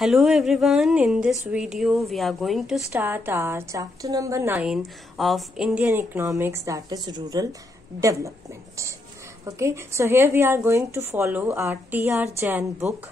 Hello everyone, in this video we are going to start our chapter number 9 of Indian economics, that is rural development. Okay, so here we are going to follow our T.R. Jain book.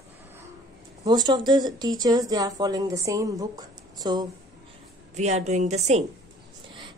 Most of the teachers, they are following the same book, so we are doing the same.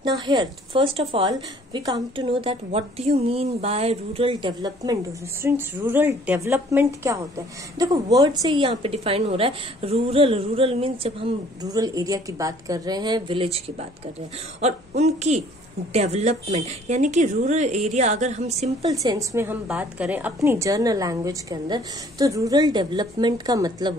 Now here, first of all, we come to know that what do you mean by rural development? Friends, rural development क्या होता है? देखो word से ही यहाँ पे define हो रहा है. रूरल मीन्स जब हम रूरल एरिया की बात कर रहे हैं, विलेज की बात कर रहे हैं और उनकी डेवलपमेंट, यानी कि रूरल एरिया अगर हम सिंपल सेंस में हम बात करें अपनी जर्नल लैंग्वेज के अंदर, तो रूरल डेवलपमेंट का मतलब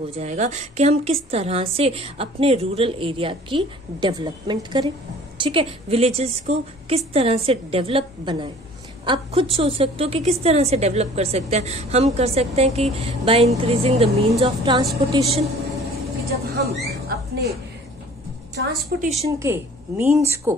हो जाएगा कि हम किस तरह से अपने रूरल एरिया की डेवलपमेंट करें. ठीक है, विलेजेस को किस तरह से डेवलप बनाएं. आप खुद सोच सकते हो कि किस तरह से डेवलप कर सकते हैं. हम कर सकते हैं कि by increasing the means of transportation, कि जब हम अपने ट्रांसपोर्टेशन के मीन्स को,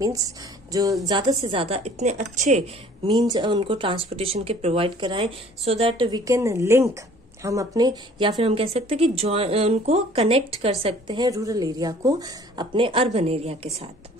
मीन्स जो ज्यादा से ज्यादा इतने अच्छे मीन्स उनको ट्रांसपोर्टेशन के प्रोवाइड कराएं, so that we can link, हम अपने, या फिर हम कह सकते हैं कि उनको कनेक्ट कर सकते हैं रूरल एरिया को अपने अर्बन एरिया के साथ.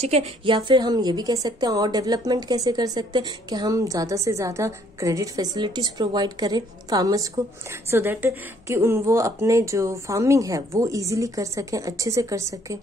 ठीक है, या फिर हम ये भी कह सकते हैं और डेवलपमेंट कैसे कर सकते हैं कि हम ज्यादा से ज्यादा क्रेडिट फैसिलिटीज प्रोवाइड करें फार्मर्स को, सो दैट कि वो अपने जो फार्मिंग है वो इजीली कर सकें, अच्छे से कर सकें.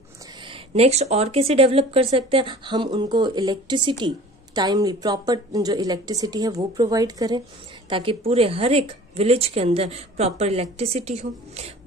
नेक्स्ट, और कैसे डेवलप कर सकते हैं, हम उनको इलेक्ट्रिसिटी टाइमली प्रॉपर जो इलेक्ट्रिसिटी है वो प्रोवाइड करें, ताकि पूरे हर एक विलेज के अंदर प्रॉपर इलेक्ट्रिसिटी हो.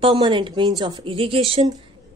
परमानेंट मीन्स ऑफ इरिगेशन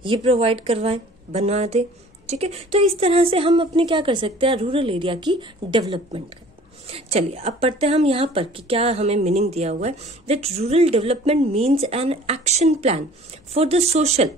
ये प्रोवाइड करवाएं, बनवा दे. ठीक है, तो इस तरह से हम अपने क्या कर सकते हैं, रूरल एरिया की डेवलपमेंट कर. चलिए अब पढ़ते हैं हम यहाँ पर कि क्या हमें मीनिंग दिया हुआ है. That rural development means an action plan for the social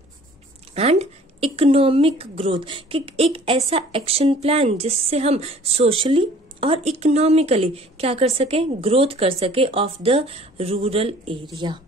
and economic growth, कि एक ऐसा एक्शन प्लान जिससे हम सोशली और इकोनॉमिकली क्या कर सके, ग्रोथ कर सके of the rural area.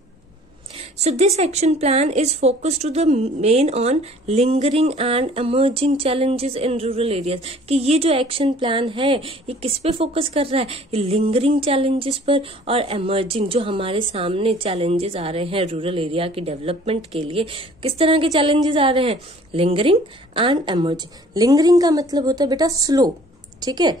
So this action plan is focused to the main on lingering and emerging challenges in rural areas. कि ये जो एक्शन प्लान है ये किस पे फोकस कर रहा है, ये लिंगरिंग चैलेंजेस पर और एमर्जिंग जो हमारे सामने चैलेंजेस आ रहे हैं रूरल एरिया की डेवलपमेंट के लिए. किस तरह के चैलेंजेस आ रहे हैं, लिंगरिंग एंड एमर्जिंग. लिंगरिंग का मतलब होता है बेटा स्लो, ठीक है,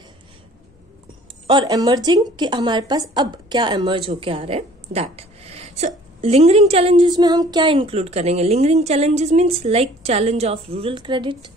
और एमर्जिंग कि हमारे पास अब क्या एमर्ज होके आ रहा है, दैट. सो लिंगरिंग चैलेंजेस में हम क्या इंक्लूड करेंगे. Lingering challenges means like challenge of rural credit,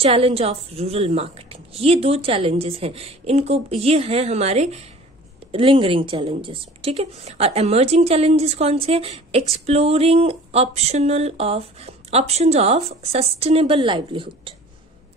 challenge of rural marketing. ये दो चैलेंजेस हैं, इनको ये हैं हमारे लिंगरिंग चैलेंजेस. ठीक है, और एमर्जिंग चैलेंजेस कौन से हैं, exploring options of sustainable livelihood.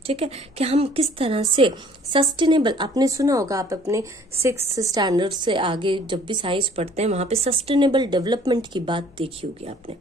ठीक है, कि हम किस तरह से सस्टेनेबल, आपने सुना होगा, आप अपने 6th स्टैंडर्ड से आगे जब भी साइंस पढ़ते हैं वहां पे सस्टेनेबल डेवलपमेंट की बात देखी होगी आपने.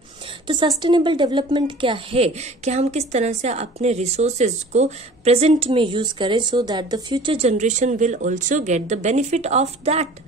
तो सस्टेनेबल डेवलपमेंट क्या है, कि हम किस तरह से अपने रिसोर्सेज को प्रेजेंट में यूज करें, so that the future generation will also get the benefit of that.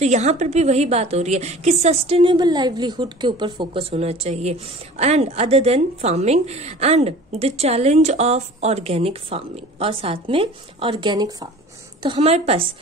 तो यहाँ पर भी वही बात हो रही है कि सस्टेनेबल लाइवलीहुड के ऊपर फोकस होना चाहिए, and other than farming and the challenge of organic farming, और साथ में ऑर्गेनिक फार्म. तो हमारे पास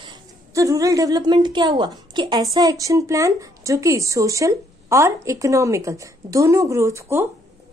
तो रूरल डेवलपमेंट क्या हुआ कि ऐसा एक्शन प्लान जो कि सोशल और इकोनॉमिकल दोनों ग्रोथ को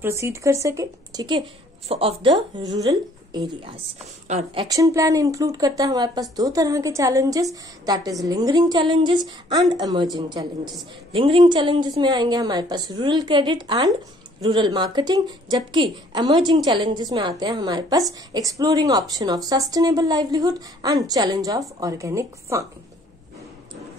प्रोसीड कर सके. ठीक है, ऑफ द रूरल एरियाज. और एक्शन प्लान इंक्लूड करता है हमारे पास दो तरह के challenges, that is lingering challenges and emerging challenges. Lingering challenges में आएंगे हमारे पास rural credit and rural marketing, जबकि एमर्जिंग चैलेंजेस में आते हैं हमारे पास exploring option of sustainable livelihood and challenge of organic farming.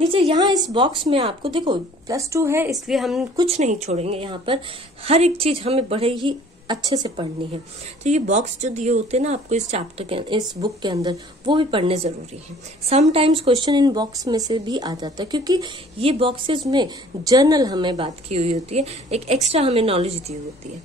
नीचे यहाँ इस बॉक्स में आपको देखो +2 है, इसलिए हम कुछ नहीं छोड़ेंगे. यहाँ पर हर एक चीज हमें बड़े ही अच्छे से पढ़नी है. तो ये बॉक्स जो दिए होते हैं ना आपको इस चैप्टर के, इस बुक के अंदर, वो भी पढ़ने जरूरी है. समटाइम्स क्वेश्चन इन बॉक्स में से भी आ जाता है, क्योंकि ये बॉक्सेस में जर्नल हमें बात की हुई होती है, एक एक्स्ट्रा हमें नॉलेज दी हुई होती है.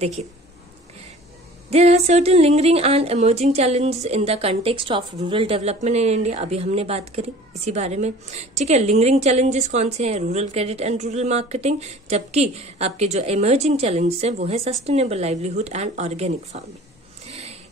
देखिए, There are certain lingering and emerging challenges in the context of rural development in India. अभी हमने बात करी इसी बारे में. ठीक है, लिंगरिंग चैलेंजेस कौन से हैं, rural credit and rural marketing, जबकि आपके जो इमर्जिंग चैलेंजेस हैं वो है sustainable livelihood and organic farming.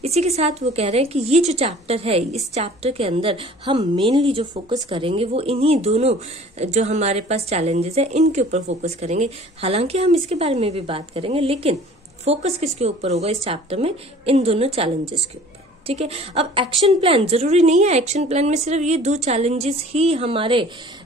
इसी के साथ वो कह रहे हैं कि ये जो चैप्टर है, इस चैप्टर के अंदर हम मेनली जो फोकस करेंगे वो इन्हीं दोनों जो हमारे पास चैलेंजेस है इनके ऊपर फोकस करेंगे। हालांकि हम इसके बारे में भी बात करेंगे, लेकिन फोकस किसके ऊपर होगा इस चैप्टर में, इन दोनों चैलेंजेस के ऊपर। ठीक है, अब एक्शन प्लान जरूरी नहीं है एक्शन प्लान में सिर्फ ये 2 चैलेंजेस ही हमारे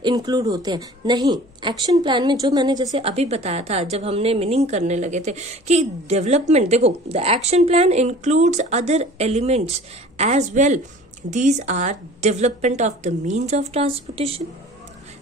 इंक्लूड होते हैं, नहीं। एक्शन प्लान में जो मैंने जैसे अभी बताया था जब हमने मीनिंग करने लगे थे कि डेवलपमेंट, देखो the action plan includes other elements as well. These are development of the means of transportation,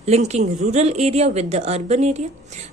linking rural area with the urban area,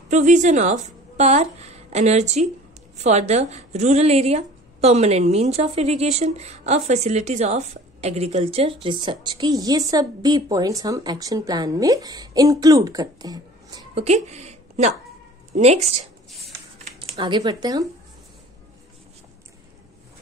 provision of power energy for the rural area, permanent means of irrigation और facilities of agriculture research की ये सब भी points हम action plan में include करते हैं। Okay, now next आगे बढ़ते हैं हम।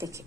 देखिए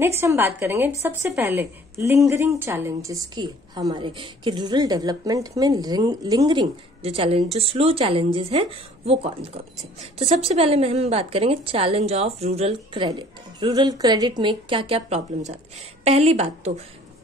नेक्स्ट हम बात करेंगे सबसे पहले लिंगरिंग चैलेंजेस की हमारे, कि रूरल डेवलपमेंट में लिंगरिंग जो चैलेंज, जो स्लो चैलेंजेस हैं वो कौन कौन से। तो सबसे पहले में हम बात करेंगे challenge of rural credit. Rural credit में क्या क्या प्रॉब्लम्स आती है। पहली बात तो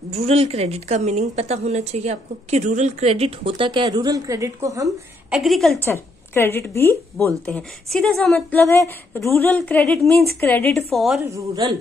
रूरल क्रेडिट का मीनिंग पता होना चाहिए आपको कि रूरल क्रेडिट होता क्या है। रूरल क्रेडिट को हम एग्रीकल्चर क्रेडिट भी बोलते हैं। सीधा सा मतलब है rural credit means credit for rural,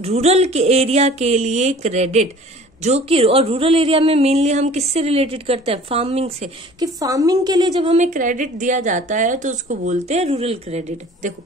rural के एरिया के लिए क्रेडिट, जो कि और रूरल एरिया में मेनली हम किससे रिलेटेड करते हैं, फार्मिंग से, कि फार्मिंग के लिए जब हमें क्रेडिट दिया जाता है तो उसको बोलते हैं रूरल क्रेडिट। देखो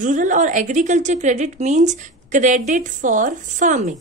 रूरल और agriculture credit means credit for farming,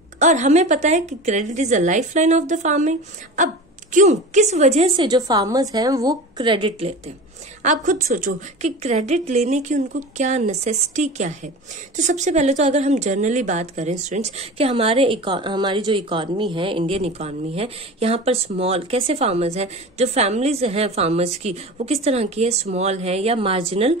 और हमें पता है कि credit is a life line of the farming. अब क्यों, किस वजह से जो फार्मर्स हैं वो क्रेडिट लेते हैं, आप खुद सोचो कि क्रेडिट लेने की उनको क्या नेसेसिटी क्या है। तो सबसे पहले तो अगर हम जनरली बात करें स्टूडेंट्स कि हमारी जो इकोनॉमी है, इंडियन इकोनॉमी है, यहाँ पर स्मॉल कैसे फार्मर्स हैं, जो फैमिलीज हैं फार्मर्स की वो किस तरह की है, स्मॉल है या मार्जिनल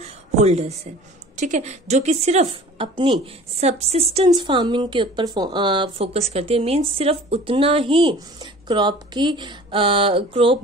होल्डर्स है। ठीक है, जो कि सिर्फ अपनी सब्सिस्टेंस फार्मिंग के ऊपर फोकस करती है, मीन्स सिर्फ उतना ही क्रॉप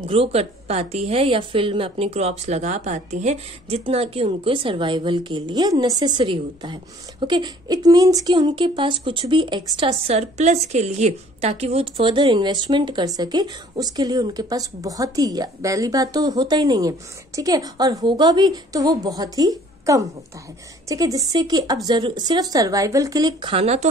ग्रो कर पाती है या फील्ड में अपनी क्रॉप्स लगा पाती हैं जितना कि उनको सर्वाइवल के लिए नेसेसरी होता है। ओके, इट मीन्स कि उनके पास कुछ भी एक्स्ट्रा सरप्लस के लिए, ताकि वो फर्दर इन्वेस्टमेंट कर सके, उसके लिए उनके पास बहुत ही, पहली बात तो होता ही नहीं है, ठीक है, और होगा भी तो वो बहुत ही कम होता है। ठीक है, जिससे कि अब सिर्फ सर्वाइवल के लिए खाना तो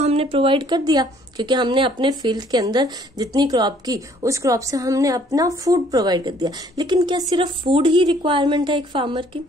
हमने प्रोवाइड कर दिया, क्योंकि हमने अपने फील्ड के अंदर जितनी क्रॉप की उस क्रॉप से हमने अपना फूड प्रोवाइड कर दिया, लेकिन क्या सिर्फ फूड ही रिक्वायरमेंट है एक फार्मर की?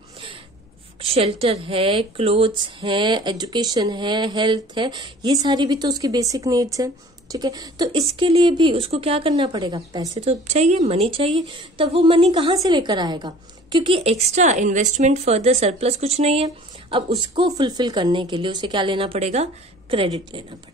शेल्टर है, क्लोथ्स है, एजुकेशन है, हेल्थ है, ये सारी भी तो उसकी बेसिक नीड्स है। ठीक है, तो इसके लिए भी उसको क्या करना पड़ेगा, पैसे तो चाहिए, मनी चाहिए। तब वो मनी कहाँ से लेकर आएगा, क्योंकि एक्स्ट्रा इन्वेस्टमेंट फर्दर सरप्लस कुछ नहीं है। अब उसको फुलफिल करने के लिए उसे क्या लेना पड़ेगा, क्रेडिट लेना पड़ेगा।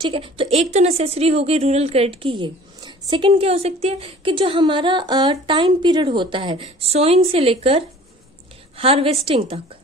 ठीक है, तो एक तो नेसेसरी हो गई रूरल क्रेडिट की ये। सेकंड क्या हो सकती है कि जो हमारा टाइम पीरियड होता है सोइंग से लेकर हार्वेस्टिंग तक,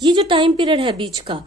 ये जो टाइम पीरियड है बीच का,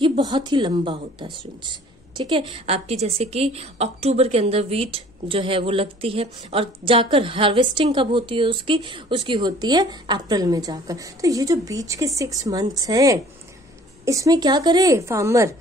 ये बहुत ही लंबा होता है स्टूडेंट्स। ठीक है, आपकी जैसे कि अक्टूबर के अंदर वीट जो है वो लगती है और जाकर हार्वेस्टिंग कब होती है उसकी होती है अप्रैल में जाकर। तो ये जो बीच के 6 मंथ्स हैं, इसमें क्या करे फार्मर,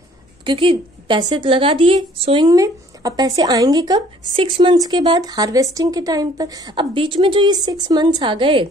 क्योंकि पैसे लगा दिए सोइंग में, अब पैसे आएंगे कब, 6 मंथ्स के बाद हार्वेस्टिंग के टाइम पर। अब बीच में जो ये 6 मंथ्स आ गए,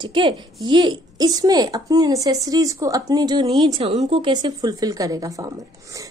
ठीक है, ये इसमें अपनी नेसेसरीज को, अपनी जो नीड्स हैं उनको कैसे फुलफिल करेगा फार्मर,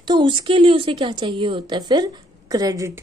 तो उसके लिए उसे क्या चाहिए होता है, फिर क्रेडिट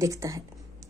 दिखता है।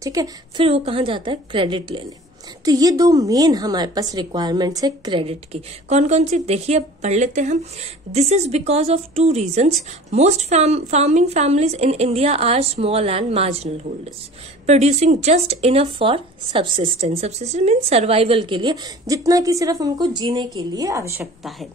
ठीक है, फिर वो कहाँ जाता है, क्रेडिट लेने। तो ये 2 मेन हमारे पास रिक्वायरमेंट्स है क्रेडिट की। कौन कौन सी, देखिए अब पढ़ लेते हैं हम। This is because of 2 reasons. Most farming families in India are small and marginal holders producing just enough for subsistence. Subsistence mean survival के लिए, जितना कि सिर्फ उनको जीने के लिए आवश्यकता है।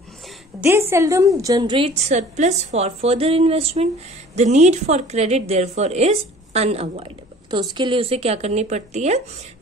They seldom generate surplus for further investment. The need for credit therefore is unavoidable. तो उसके लिए उसे क्या करनी पड़ती है,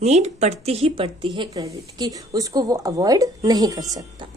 नीड पड़ती ही पड़ती है क्रेडिट की, उसको वो अवॉइड नहीं कर सकता।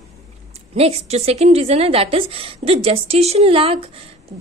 नेक्स्ट जो सेकंड रीजन है, that is the gestation lag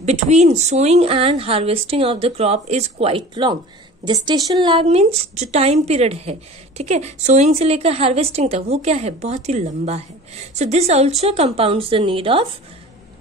between sowing and harvesting of the crop is quite long. Gestation lag means जो टाइम पीरियड है, ठीक है, सोइंग से लेकर हार्वेस्टिंग तक, वो क्या है, बहुत ही लंबा है। So this also compounds the need of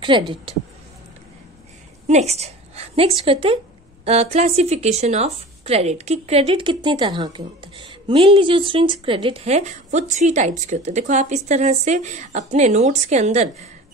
credit. Next करते हैं क्लासिफिकेशन ऑफ क्रेडिट कि क्रेडिट कितने तरह के होते हैं। मेनली जो स्टूडेंट्स क्रेडिट है वो 3 टाइप्स के होते हैं। देखो आप इस तरह से अपने नोट्स के अंदर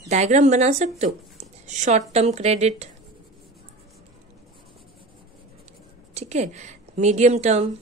डायग्राम बना सकते हो। शॉर्ट टर्म क्रेडिट, ठीक है, medium term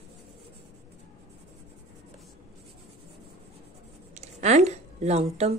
and long term,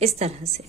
इस तरह से,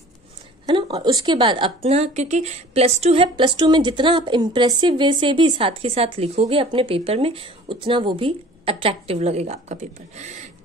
है ना। और उसके बाद अपना, क्योंकि +2 है, +2 में जितना आप इम्प्रेसिव वे से भी साथ के साथ लिखोगे अपने पेपर में, उतना वो भी अट्रैक्टिव लगेगा आपका पेपर।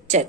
चल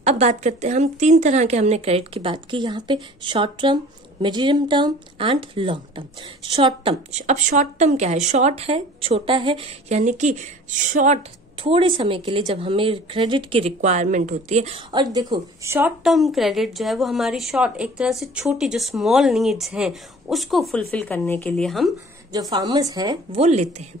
अब बात करते हैं हम 3 तरह के, हमने क्रेडिट की बात की यहाँ पे, short term, medium term and long term. Short term, अब शॉर्ट टर्म क्या है? शॉर्ट है, छोटा है, यानी कि शॉर्ट थोड़े समय के लिए जब हमें क्रेडिट की रिक्वायरमेंट होती है। और देखो शॉर्ट टर्म क्रेडिट जो है वो हमारी शॉर्ट, एक तरह से छोटी जो स्मॉल नीड्स हैं उसको फुलफिल करने के लिए हम जो फार्मर्स हैं वो लेते हैं।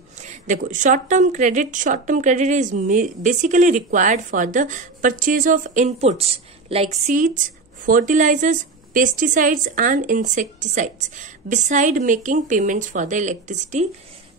देखो short term credit is basically required for the purchase of inputs like seeds, fertilisers, pesticides and insecticides beside making payments for the electricity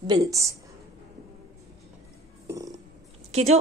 bills. कि जो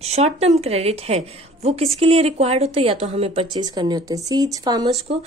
शॉर्ट टर्म क्रेडिट है वो किसके लिए रिक्वायर्ड होता है? या तो हमें परचेज करने होते हैं सीड्स फार्मर्स को,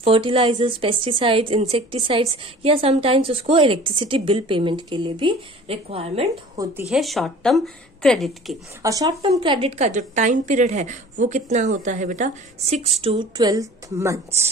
फर्टिलाइजर्स, पेस्टिसाइड्स, इंसेक्टिसाइड्स, या समटाइम्स उसको इलेक्ट्रिसिटी बिल पेमेंट के लिए भी रिक्वायरमेंट होती है शॉर्ट टर्म क्रेडिट की। और शॉर्ट टर्म क्रेडिट का जो टाइम पीरियड है वो कितना होता है बेटा? 6 to 12 months।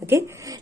ओके,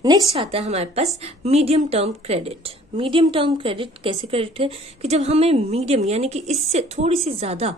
नेक्स्ट आता है हमारे पास medium term credit. Medium term credit कैसे क्रेडिट है कि जब हमें मीडियम यानी कि इससे थोड़ी सी ज्यादा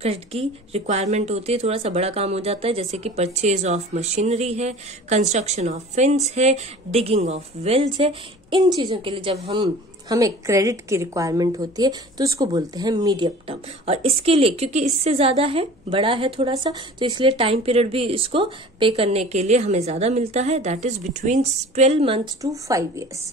क्रेडिट की रिक्वायरमेंट होती है, थोड़ा सा बड़ा काम हो जाता है, जैसे कि परचेज ऑफ मशीनरी है, कंस्ट्रक्शन ऑफ फेंस है, डिगिंग ऑफ वेल्स है। इन चीजों के लिए जब हमें क्रेडिट की रिक्वायरमेंट होती है तो उसको बोलते हैं मीडियम टर्म। और इसके लिए क्योंकि इससे ज्यादा है, बड़ा है थोड़ा सा, तो इसलिए टाइम पीरियड भी इसको पे करने के लिए हमें ज्यादा मिलता है, that is between 12 months to 5 years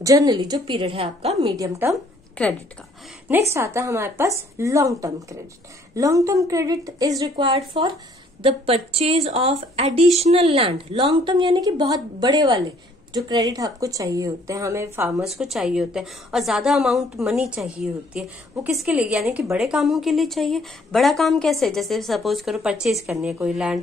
generally जो पीरियड है आपका मीडियम टर्म क्रेडिट का। नेक्स्ट आता है हमारे पास long term credit. Long term credit is required for the purchase of additional land. Long term यानी कि बहुत बड़े वाले जो क्रेडिट आपको चाहिए होते हैं, हमें फार्मर्स को चाहिए होते हैं, और ज्यादा अमाउंट मनी चाहिए होती है, वो किसके लिए? यानी कि बड़े कामों के लिए चाहिए। बड़ा काम कैसे? जैसे सपोज करो परचेज करनी है कोई लैंड,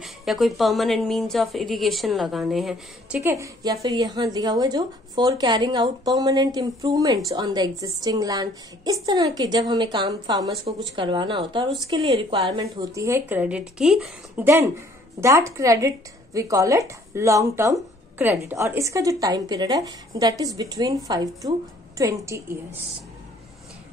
या कोई परमानेंट मीन्स ऑफ इरिगेशन लगाने हैं, ठीक है, या फिर यहाँ दिया हुआ है जो for carrying out permanent improvements on the existing land. इस तरह के जब हमें काम फार्मर्स को कुछ करवाना होता है और उसके लिए रिक्वायरमेंट होती है क्रेडिट की, then that credit we call it long term credit. और इसका जो टाइम पीरियड है that is between 5 to 20 years।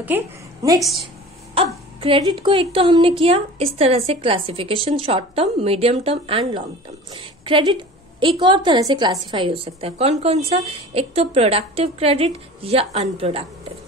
Okay, next अब क्रेडिट को एक तो हमने किया इस तरह से classification, short term, medium term and long term. Credit एक और तरह से क्लासिफाई हो सकता है, कौन कौन सा? एक तो प्रोडक्टिव क्रेडिट या अनप्रोडक्टिव।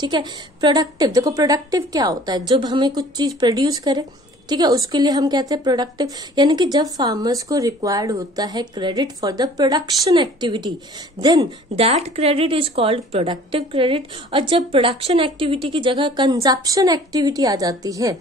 ठीक है, प्रोडक्टिव, देखो प्रोडक्टिव क्या होता है? जब हमें कुछ चीज प्रोड्यूस करे, ठीक है, उसके लिए हम कहते हैं प्रोडक्टिव, यानी कि जब फार्मर्स को रिक्वायर्ड होता है credit for the production activity, then that credit is called productive credit. और जब प्रोडक्शन एक्टिविटी की जगह कंजप्शन एक्टिविटी आ जाती है,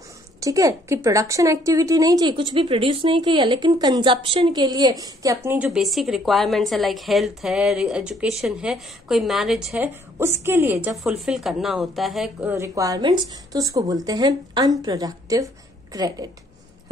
ठीक है, कि प्रोडक्शन एक्टिविटी नहीं चाहिए, कुछ भी प्रोड्यूस नहीं किया, लेकिन कंजप्शन के लिए कि अपनी जो बेसिक रिक्वायरमेंट्स है लाइक हेल्थ है, एजुकेशन है, कोई मैरिज है, उसके लिए जब फुलफिल करना होता है रिक्वायरमेंट्स, तो उसको बोलते हैं unproductive credit.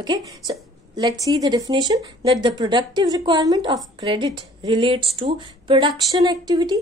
Okay, so let's see the definition that the productive requirement of credit relates to production activity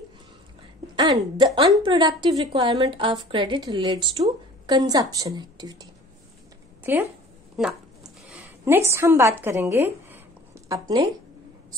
and the unproductive requirement of credit relates to consumption activity. Clear? Now next हम बात करेंगे अपने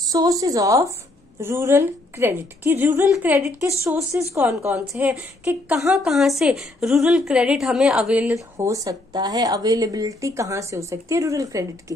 sources of rural credit की। Rural credit के sources कौन कौन से हैं, कि कहाँ से रूरल क्रेडिट हमें अवेल हो सकता है, अवेलेबिलिटी कहाँ से हो सकती है रूरल क्रेडिट की।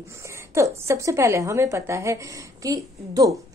तो सबसे पहले हमें पता है कि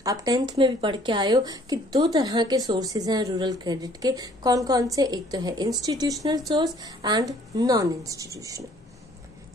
आप 10th में भी पढ़ के आए हो कि 2 तरह के सोर्सेज हैं रूरल क्रेडिट के। कौन कौन से? एक तो है institutional source and non institutional.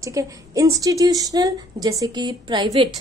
ठीक है, इंस्टीट्यूशनल जैसे कि प्राइवेट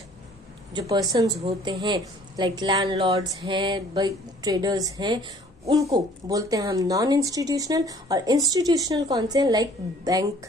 जो पर्सन्स होते हैं लाइक लैंडलॉर्ड्स हैं, ट्रेडर्स हैं, उनको बोलते हैं हम नॉन इंस्टीट्यूशनल। और इंस्टीट्यूशनल कौन से हैं? Like bank,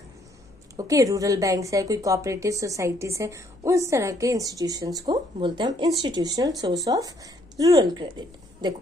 okay, rural banks है, कोई कोऑपरेटिव सोसाइटीज है, उस तरह के इंस्टीट्यूशंस को बोलते हैं हम institutional source of rural credit. देखो,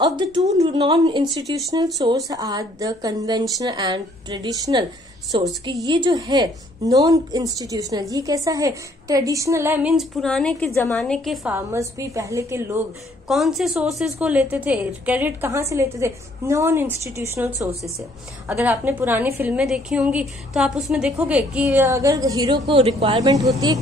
of the two non-institutional source are the conventional and traditional source कि ये जो है नॉन इंस्टीट्यूशनल, ये कैसा है, ट्रेडिशनल है, मीन्स पुराने के जमाने के फार्मर्स भी, पहले के लोग कौन से सोर्सेज को लेते थे, क्रेडिट कहाँ से लेते थे, नॉन इंस्टीट्यूशनल सोर्सेज से। अगर आपने पुरानी फिल्में देखी होंगी तो आप उसमें देखोगे कि अगर हीरो को रिक्वायरमेंट होती है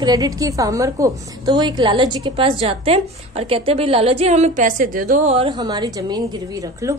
क्रेडिट की फार्मर को, तो वो एक लाला जी के पास जाते हैं और कहते हैं भाई लाला जी हमें पैसे दे दो और हमारी जमीन गिरवी रख लो,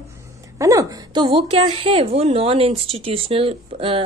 है ना। तो वो क्या है, वो नॉन इंस्टीट्यूशनल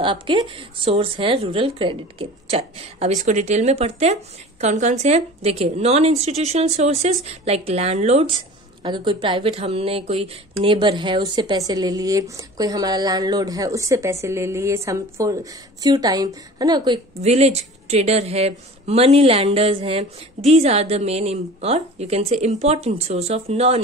आपके सोर्स हैं रूरल क्रेडिट के। चल अब इसको डिटेल में पढ़ते हैं कौन कौन से हैं। देखिए, non institutional sources like landlords, अगर कोई प्राइवेट, हमने कोई नेबर है उससे पैसे ले लिए, कोई हमारा लैंडलॉर्ड है उससे पैसे ले लिए सम फॉर फ्यू टाइम, है ना, कोई विलेज ट्रेडर है, मनी लैंडर्स हैं, दीज आर द मेन और you can say important source of non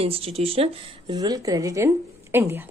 institutional rural credit in India.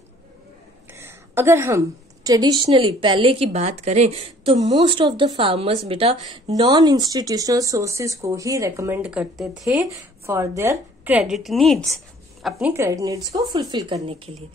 अगर हम ट्रेडिशनली पहले की बात करें तो मोस्ट ऑफ द फार्मर्स बेटा नॉन इंस्टीट्यूशनल सोर्सेज को ही रेकमेंड करते थे फॉर देयर क्रेडिट नीड्स, अपनी क्रेडिट नीड्स को फुलफिल करने के लिए।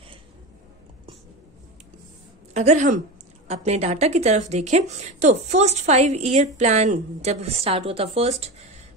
अगर हम अपने डाटा की तरफ देखें तो फर्स्ट 5 ईयर प्लान जब स्टार्ट हुआ था, फर्स्ट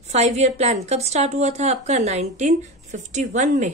5 ईयर प्लान कब स्टार्ट हुआ था आपका, 1951 में।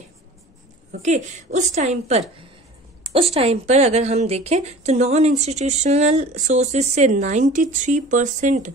ओके, उस टाइम पर अगर हम देखें तो नॉन इंस्टीट्यूशनल सोर्सेज से 93%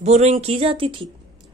बोरोइंग की जाती थी।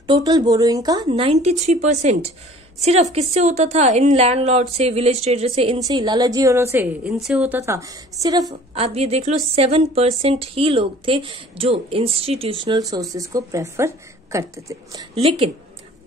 टोटल बोरोइंग का 93% सिर्फ किससे होता था, इन लैंडलॉर्ड से, विलेज ट्रेडर से, इनसे, लाला जी औरों से, इनसे होता था। सिर्फ आप ये देख लो 7% ही लोग थे जो इंस्टीट्यूशनल सोर्सेज को प्रेफर करते थे। लेकिन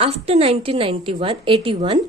आफ्टर 1981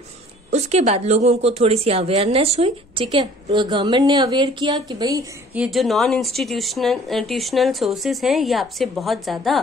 उसके बाद लोगों को थोड़ी सी अवेयरनेस हुई, ठीक है, गवर्नमेंट ने अवेयर किया कि भाई ये जो नॉन इंस्टीट्यूशनल सोर्सेज हैं ये आपसे बहुत ज्यादा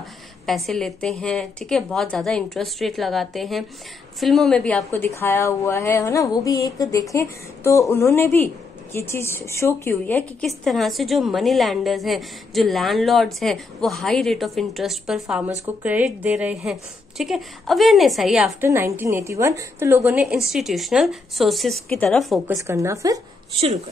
पैसे लेते हैं, ठीक है, बहुत ज्यादा इंटरेस्ट रेट लगाते हैं। फिल्मों में भी आपको दिखाया हुआ है ना, वो भी एक देखें तो उन्होंने भी ये चीज शो की हुई है कि किस तरह से जो मनी लैंडर्स हैं, जो लैंडलॉर्ड्स हैं, वो हाई रेट ऑफ इंटरेस्ट पर फार्मर्स को क्रेडिट दे रहे हैं, ठीक है। अवेयरनेस आई आफ्टर 1981 तो लोगों ने इंस्टीट्यूशनल सोर्सेज की तरफ फोकस करना फिर शुरू कर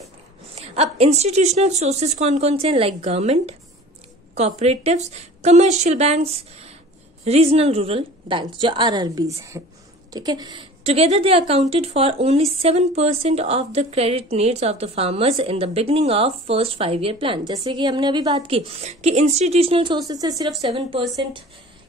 दिया। अब इंस्टीट्यूशनल सोर्सेज कौन कौन से हैं, like government, cooperatives, commercial banks, regional rural banks जो RRBs हैं, ठीक है। Together they accounted for only 7% of the credit needs of the farmers in the beginning of first 5-year plan। जैसे कि हमने अभी बात की कि इंस्टीट्यूशनल सोर्सेज से सिर्फ 7%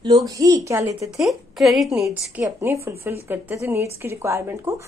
लोग ही क्या लेते थे, क्रेडिट नीड्स की अपनी फुलफिल करते थे, नीड्स की रिक्वायरमेंट को।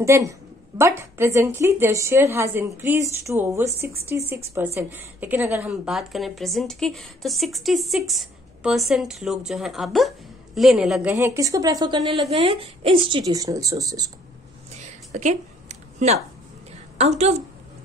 Then but presently their share has increased to over 66%। लेकिन अगर हम बात करें प्रेजेंट की तो 66% लोग जो हैं अब लेने लग गए हैं, किसको प्रेफर करने लग गए हैं, इंस्टीट्यूशनल सोर्सेज को। Okay, now out of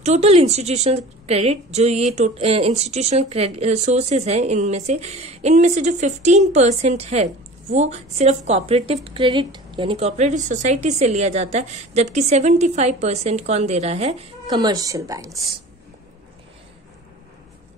total institutional credit, जो ये इंस्टीट्यूशनल सोर्सेज हैं, इनमें से जो 15% है वो सिर्फ कोऑपरेटिव क्रेडिट यानी कोऑपरेटिव सोसाइटी से लिया जाता है, जबकि 75% कौन दे रहा है, commercial banks.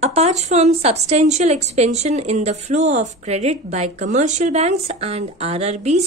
Apart from substantial expansion in the flow of credit by commercial banks and RRBs,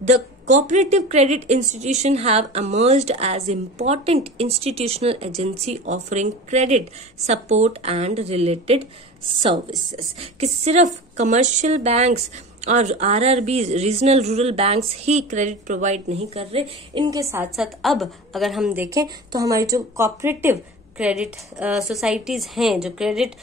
the cooperative credit institutions have emerged as important institutional agency offering credit support and related services। कि सिर्फ commercial banks और RRBs, regional rural banks ही credit provide नहीं कर रहे, इनके साथ साथ अब अगर हम देखें तो हमारी जो कोऑपरेटिव क्रेडिट सोसाइटीज हैं, जो क्रेडिट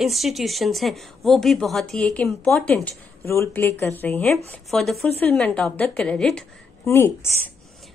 इंस्टीट्यूशंस हैं, वो भी बहुत ही एक इम्पॉर्टेंट रोल प्ले कर रही हैं for the fulfilment of the credit needs.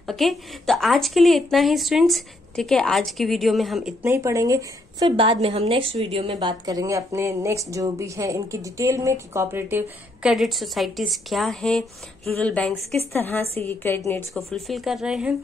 Okay, तो आज के लिए इतना ही स्टूडेंट्स, ठीक है। आज की वीडियो में हम इतना ही पढ़ेंगे, फिर बाद में हम नेक्स्ट वीडियो में बात करेंगे अपने नेक्स्ट जो भी है इनकी डिटेल में कि कोऑपरेटिव क्रेडिट सोसाइटीज क्या हैं, रूरल बैंक्स किस तरह से ये क्रेडिट नीड्स को फुलफिल कर रहे हैं।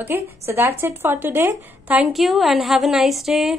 Okay, so that's it for today. Thank you and have a nice day.